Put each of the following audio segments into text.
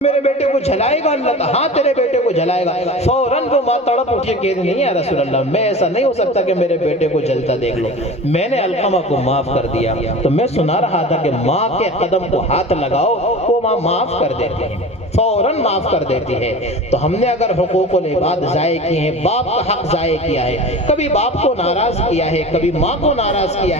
میرے بیٹے کو جلائے گا اللہ تعالیٰ؟ ہاں تیرے بیٹے کو جلائے گا۔ فوراً وہ ماں تڑپ اٹھی کہ نہیں یا رسول اللہ، میں ایسا نہیں ہو سکتا کہ میرے بیٹے کو جلتا دیکھ لو، میں نے علقمہ کو معاف کر دیا۔ تو میں سنا رہا تھا کہ ماں کے قدم کو ہاتھ لگاؤ، وہ ماں معاف کر دیتی ہے، فوراً معاف کر دیتی ہے۔ تو ہم نے اگر حقوق العباد ضائع کیے ہیں، باپ کا حق ضائع کیا ہے، کبھی باپ کو ناراض کیا ہے، کبھی ماں کو ناراض کیا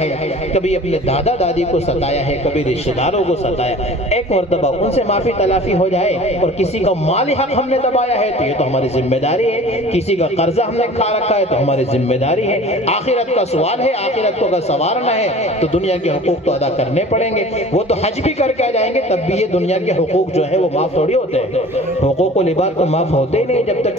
ہے، کبھی اپنے دادا دادی کو ستایا ہے، کبھی رشتہ داروں کو ستایا، ایک مرتبہ ان سے معافی تلافی ہو جائے۔ اور کسی کا مالی حق ہم نے دبایا ہے تو یہ تو ہماری ذمہ داری ہے، کسی کا قرضہ ہم نے کھا رکھا ہے تو ہماری ذمہ داری ہے، آخرت کا سوال ہے، آخرت کو اگر سنوارنا ہے تو دنیا کے حقوق تو ادا کرنے پڑیں گے۔ وہ تو حج بھی کر کے آ جائیں گے تب بھی یہ دنیا کے حقوق جو ہیں وہ معاف تھوڑی ہوتے ہیں، حقوق العباد تو معاف ہوتے ہی نہیں جب تک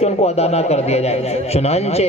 کہ ان کو ادا نہ کر دیا جائے۔ چنانچہ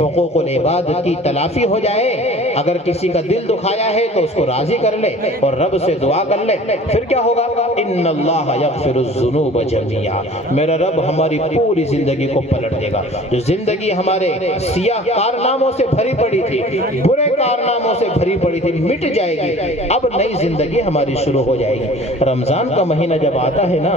حقوق العباد کی تلافی ہو جائے، اگر کسی کا دل دکھایا ہے تو اس کو راضی کر لے اور رب سے دعا کر لے، پھر کیا ہوگا؟ ان اللہ یغفر الذنوب جميعا، میرا رب ہماری پوری زندگی کو پلٹ دے گا۔ جو زندگی ہمارے سیاہ کارناموں سے بھری پڑی تھی، برے کارناموں سے بھری پڑی تھی، مٹ جائے گی، اب نئی زندگی ہماری شروع ہو جائے گی۔ رمضان کا مہینہ جب آتا ہے نا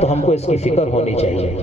تو ہم کو اس کی فکر ہونی چاہیے،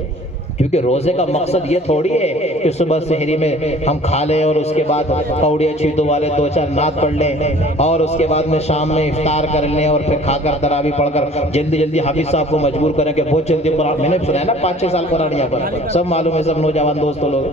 کیونکہ روزے کا مقصد یہ تھوڑی ہے کہ صبح سحری میں ہم کھا لیں اور اس کے بعد کوڑیاں چھیتو والے دو چار نعت پڑھ لیں اور اس کے بعد میں شام میں افطار کر لیں اور پھر کھا کر تراویح پڑھ کر جلدی جلدی حافظ صاحب کو مجبور کریں کہ بہت جلدی قرآن، میں نے سنا ہے نا 5-6 سال قرآن یہاں پر سب معلوم ہے، سب نوجوان دوستوں لوگ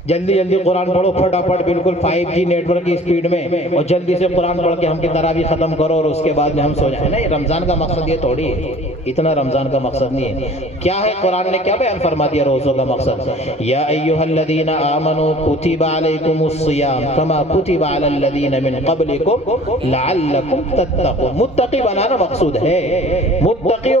جلدی جلدی قرآن پڑھو پھٹافٹ، بالکل 5G نیٹ ورک کی سپیڈ میں، اور جلدی سے قرآن پڑھ کے ہم کی تراویح ختم کرو اور اس کے بعد میں ہم سو جائیں۔ نہیں، رمضان کا مقصد یہ تھوڑی ہے، اتنا رمضان کا مقصد نہیں ہے۔ کیا ہے؟ قرآن نے کیا بیان فرما دیا روزوں کا مقصد؟ یا ایھا الذین آمنوا کتب علیکم الصیام کما کتب علی الذین من قبلکم لعلکم تتقون، متقی بنانا مقصود ہے، متقی و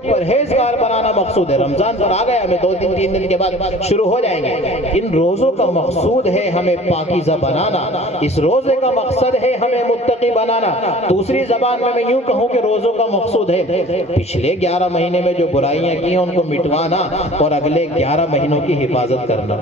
پرہیزگار بنانا مقصود ہے۔ رمضان پر آ گیا، ہمیں 2-3 دن کے بعد شروع ہو جائیں گے۔ ان روزوں کا مقصود ہے ہمیں پاکیزہ بنانا، اس روزے کا مقصد ہے ہمیں متقی بنانا۔ دوسری زبان میں یوں کہوں کہ روزوں کا مقصود ہے پچھلے 11 مہینے میں جو برائیاں کی ہیں ان کو مٹوانا اور اگلے 11 مہینوں کی حفاظت کرنا۔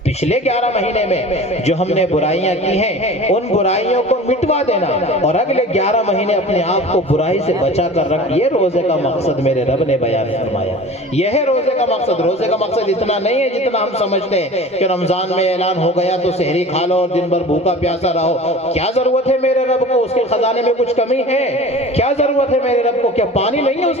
پچھلے 11 مہینے میں جو ہم نے برائیاں کی ہیں ان برائیوں کو مٹوا دینا اور اگلے 11 مہینے اپنے آپ کو برائی سے بچا کر رکھ، یہ روزے کا مقصد میرے رب نے بیان فرمایا۔ یہ ہے روزے کا مقصد۔ روزے کا مقصد اتنا نہیں ہے جتنا ہم سمجھتے ہیں کہ رمضان میں اعلان ہو گیا تو سحری کھا لو اور دن بھر بھوکا پیاسا رہو۔ کیا ضرورت ہے میرے رب کو؟ اس کے خزانے میں کچھ کمی ہے؟ کیا ضرورت ہے میرے رب کو؟ کیا پانی نہیں ہے اس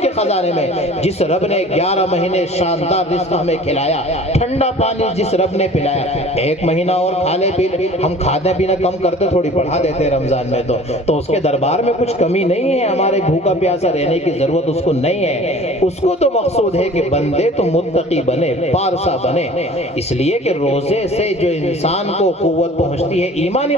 کے خزانے میں؟ جس رب نے 11 مہینے شاندار رزق ہمیں کھلایا، ٹھنڈا پانی جس رب نے پلایا، ایک مہینہ اور کھا لے پی لے، ہم کھانا پینا کم کرتے تھوڑی بڑھا دیتے رمضان میں، تو اس کے دربار میں کچھ کمی نہیں ہے، ہمارے بھوکا پیاسا رہنے کی ضرورت اس کو نہیں ہے۔ اس کو تو مقصود ہے کہ بندے تو متقی بنے، پارسا بنے، اس لیے کہ روزے سے جو انسان کو قوت پہنچتی ہے، ایمانی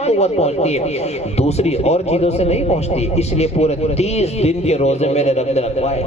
قوت پہنچتی ہے، دوسری اور چیزوں سے نہیں پہنچتی۔ اس لیے پورے 30 دن کے روزے میرے رب نے رکھوائے۔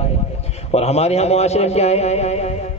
اور ہمارے ہاں معاشرے میں کیا ہے؟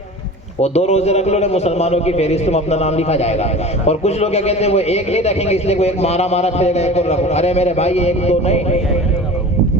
وہ 2 روزے رکھ لو، مسلمانوں کی فہرست میں اپنا نام لکھا جائے گا۔ اور کچھ لوگ کیا کہتے ہیں وہ ایک نہیں رکھیں گے، اس لیے وہ ایک مارا پھرے گا، ایک اور رکھو۔ ارے میرے بھائی، 1-2 نہیں،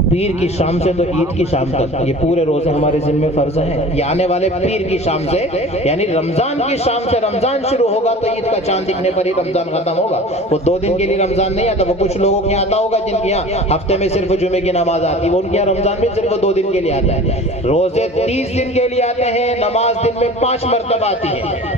پیر کی شام سے تو عید کی شام تک یہ پورے روزے ہمارے ذمہ فرض ہیں۔ یہ آنے والے پیر کی شام سے، یعنی رمضان کی شام سے رمضان شروع ہوگا تو عید کا چاند دکھنے پر ہی رمضان ختم ہوگا۔ وہ 2 دن کے لیے رمضان نہیں آتا۔ وہ کچھ لوگوں کے آتا ہوگا جن کے یہاں ہفتے میں صرف جمعے کی نماز آتی ہے، وہ ان کے یہاں رمضان میں صرف 2 دن کے لیے آتا ہے۔ روزے 30 دن کے لیے آتے ہیں، نماز دن میں 5 مرتبہ آتی ہے۔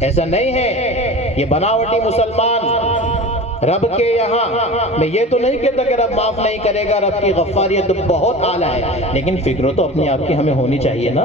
ایسا نہیں ہے یہ بناوٹی مسلمان رب کے یہاں، میں یہ تو نہیں کہتا کہ رب معاف نہیں کرے گا، رب کی غفاریت تو بہت اعلیٰ ہے، لیکن فکر تو اپنی آپ کی ہمیں ہونی چاہیے نا۔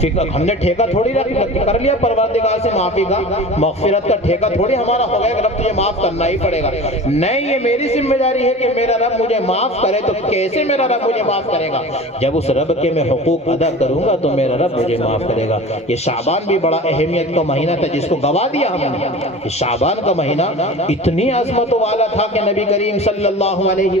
فکر ہم نے ٹھیکہ تھوڑی کر لیا پروردگار سے معافی کا، مغفرت کا ٹھیکہ تھوڑی ہمارا ہو گیا کہ رب تجھے معاف کرنا ہی پڑے گا۔ نہیں، یہ میری ذمہ داری ہے کہ میرا رب مجھے معاف کرے۔ تو کیسے میرا رب مجھے معاف کرے گا؟ جب اس رب کے میں حقوق ادا کروں گا تو میرا رب مجھے معاف کرے گا۔ یہ شعبان بھی بڑا اہمیت کا مہینہ تھا جس کو گوا دیا ہم نے۔ یہ شعبان کا مہینہ اتنی عظمت والا تھا کہ نبی کریم صلی اللہ علیہ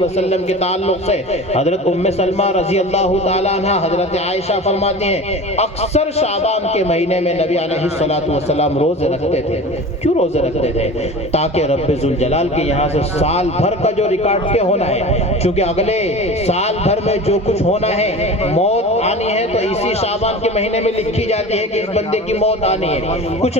وسلم کے تعلق سے حضرت ام سلمہ رضی اللہ تعالیٰ عنہ، حضرت عائشہ فرماتے ہیں اکثر شعبان کے مہینے میں نبی علیہ السلام روزے رکھتے تھے۔ کیوں روزے رکھتے تھے؟ تاکہ رب ذوالجلال کے یہاں سے سال بھر کا جو ریکارڈ کے ہونا ہے، چونکہ اگلے سال بھر میں جو کچھ ہونا ہے، موت آنی ہے تو اسی شعبان کے مہینے میں لکھی جاتی ہے کہ اس بندے کی موت آنی ہے، کچھ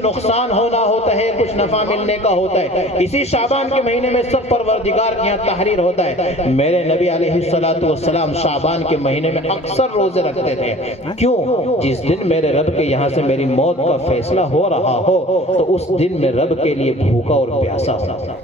نقصان ہونا ہوتا ہے، کچھ نفع ملنے کا ہوتا ہے، اسی شعبان کے مہینے میں سب پروردگار کے یہاں تحریر ہوتا ہے۔ میرے نبی علیہ السلام شعبان کے مہینے میں اکثر روزے رکھتے تھے، کیوں؟ جس دن میرے رب کے یہاں سے میری موت کا فیصلہ ہو رہا ہو تو اس دن میں رب کے لیے بھوکا اور پیاسا ہونا تھا۔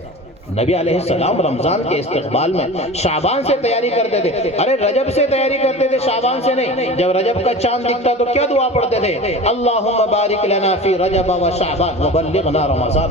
نبی علیہ السلام رمضان کے استقبال میں شعبان سے تیاری کرتے تھے، ارے رجب سے تیاری کرتے تھے، شعبان سے نہیں۔ جب رجب کا چاند دکھتا تو کیا دعا پڑھتے تھے؟ اللہم بارک لنا فی رجب و شعبان وبلغنا رمضان۔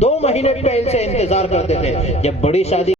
2 مہینے پہلے سے انتظار کرتے تھے۔ جب بڑی شادی